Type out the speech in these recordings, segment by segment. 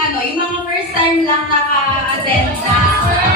yung mga first time lang naka-attend na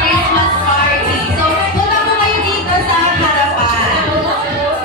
Christmas party. So, punta po kayo dito sa harapan.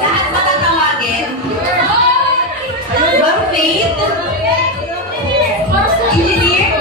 Lahat matatawagin. Ma'am Faith? Engineer?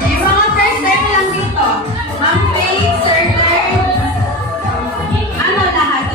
Yung mga first time lang dito. Ma'am Faith, Sir Kurt. Ano lahat?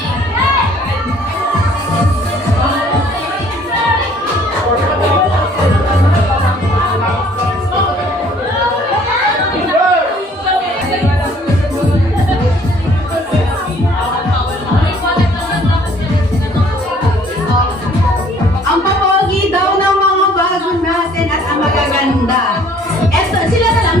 Ang papogi daw ng mga bago natin at ang magaganda. Eto, sila na lang.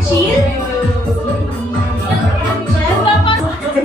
Chill?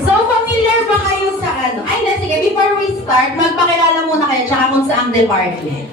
So, familiar ba kayo sa ano? Ay, na, sige, before we start, magpakilala muna kayo tsaka kung saang department.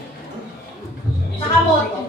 Nakamoto.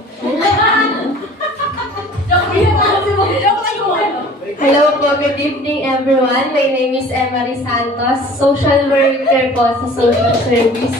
Hello po, good evening everyone. My name is Emery Santos, social worker po sa social service.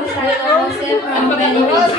Santos from Benefits.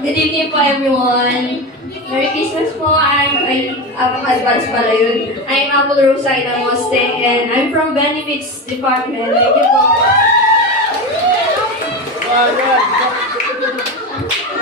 Good evening po everyone. Merry Christmas po. I'm advance pala yun. I'm Apple Rosaina Moste and I'm from Benefits Department. Thank you po.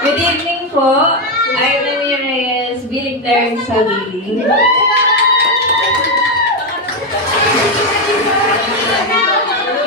Good evening po. I'm Amy Reyes, Billing Term sa Billing.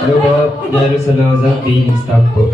Hello po, Jaro Saloza, Billing Staff po.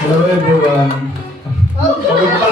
Hello everyone. Pagod pa.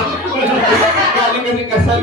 Galing kasi kasal.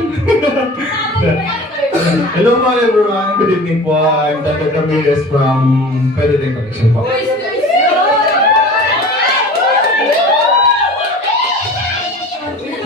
Hello po everyone, good evening po. I'm Tata Ramirez from Pwede Collection po.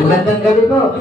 Magandang gabi po.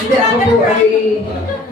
Hindi, ako po ay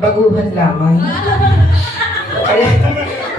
baguhan lamang. Kaya,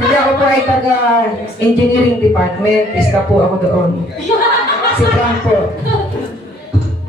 hindi ako po ay taga-engineering department. Isa po ako doon. Si Frank po.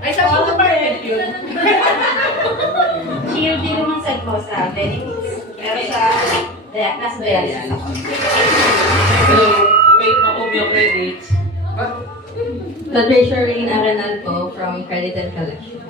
Ay, sa mga department yun. Chill din naman sa po sa Benefits. Pero sa nasa dialysis ako. Hello, wait, makubi yung credits. Patricia Rain Arenal po from Credit and Collection.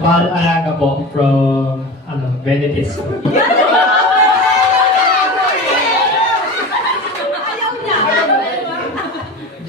Mahal Alaga po from Benefits.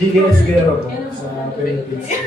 Jiggy Esguero po sa Benefits. Okay.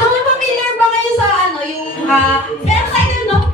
So, familiar ba kayo sa ano, yung, pero kayo, no?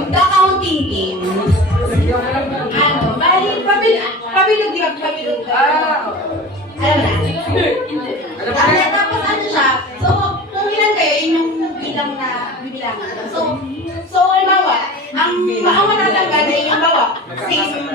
Magka-counting game. Ano, bali, pabilog yun, pabilog. Alam na. Tapos ano siya, so, kung ilan kayo, yun yung bilang na bibilangan. So, halimbawa, ang matatanggal ay yung bawa,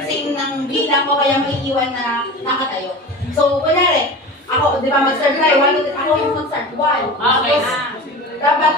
same ng bilang ko kaya maiiwan na nakatayo. So, kunyari, ako, di ba, mag-start tayo, ako yung mag-start, 1. Okay. Dapat,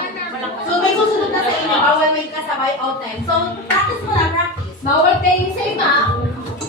so may susunod na sa inyo, bawal may kasabay out time. So, practice mo na, practice. Bawal kayo sa iba.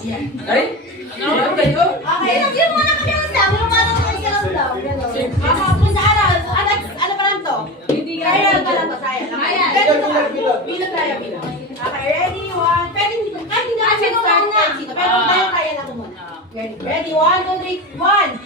Yan. Ay? Ano kayo? Okay, hindi mo na kami lang. Ano pa lang kayo lang daw? Kung sa ano pa lang to? Hindi kaya pa lang to, sayang. Pwede to lang. Bilog tayo, bilog. Okay, ready, 1. Pwede, kahit hindi natin start time dito. Pero kaya lang muna. Ready, 1, 2, 3, 1.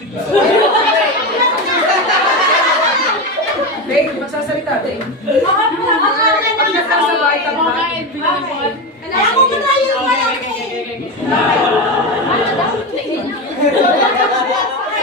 Babe, magsasalita, babe. Pag nasasabay ka ba? Ako ba tayo yung walang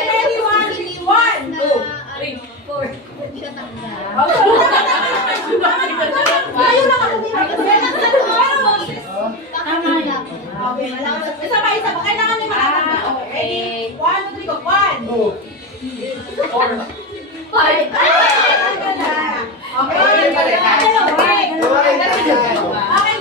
ready, 1, 2, 3, 4. Tayo lang ako dito. Tama lang. Okay, isa pa. Kailangan may makatanda. Okay, ready? 1, 2, 3, go. 1, 2, 5. Okay,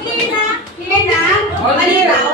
clear na? Clear na? Malinaw?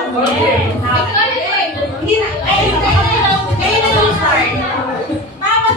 Hindi na. Ngayon na yung start. Tapos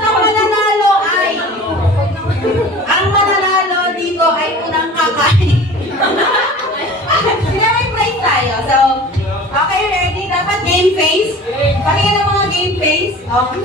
Okay.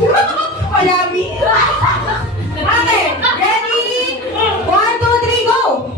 Mayami. Okay, ready? 1, 2, 3, go!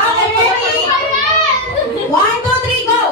Okay, ready? 1, 2, 3, go!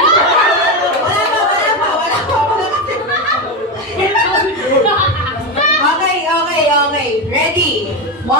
Wala pa. Okay. Ready? 1,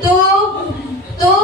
2, 2, go!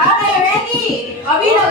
Okay, ready? O, bilog.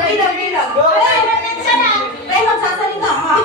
Ay, magsasalita ka.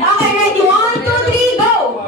Okay, ready? 1, 2, 3, go!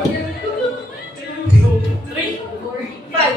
5.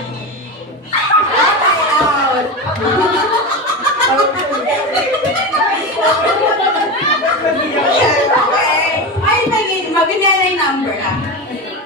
Okay, out. Okay. Ay, mabigyan na yung number ah.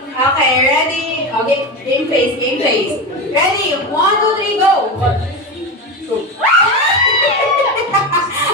Okay, ready? Okay, game face. Ready? 1, 2, 3, go!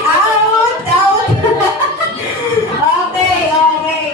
Out! Okay.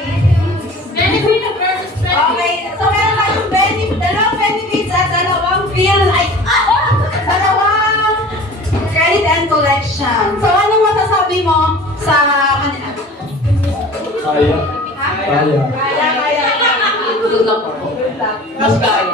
Okay, so meron tayong dalawang benefits at dalawang dalawang credit and collection. So, anong masasabi mo sa kanila? Kaya. Kaya. Good luck po. Mas kaya.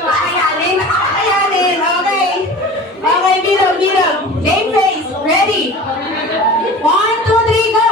Kakayanin. Okay, bilog. Game face. Ready? 1, 2, 3, go!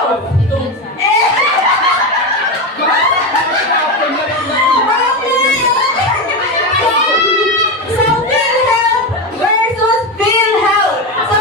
So, PhilHealth versus PhilHealth. So,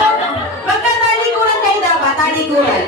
magkatalikuran kayo dapat. Talikuran.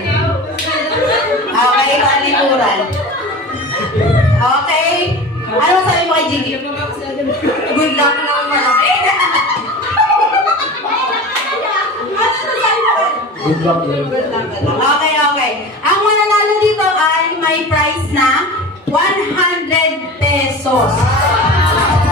Okay, talikuran. Okay. Ano sabi mo kay Gigi? Good luck naman. Ano sabi mo? Good luck, Lord. Okay. Ang mananalo dito ay may price na 100 pesos.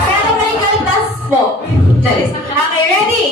Pero may kaltas po. Charis. Okay, ready?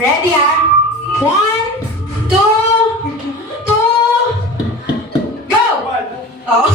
Ready ah? 1, 2, go! Oh.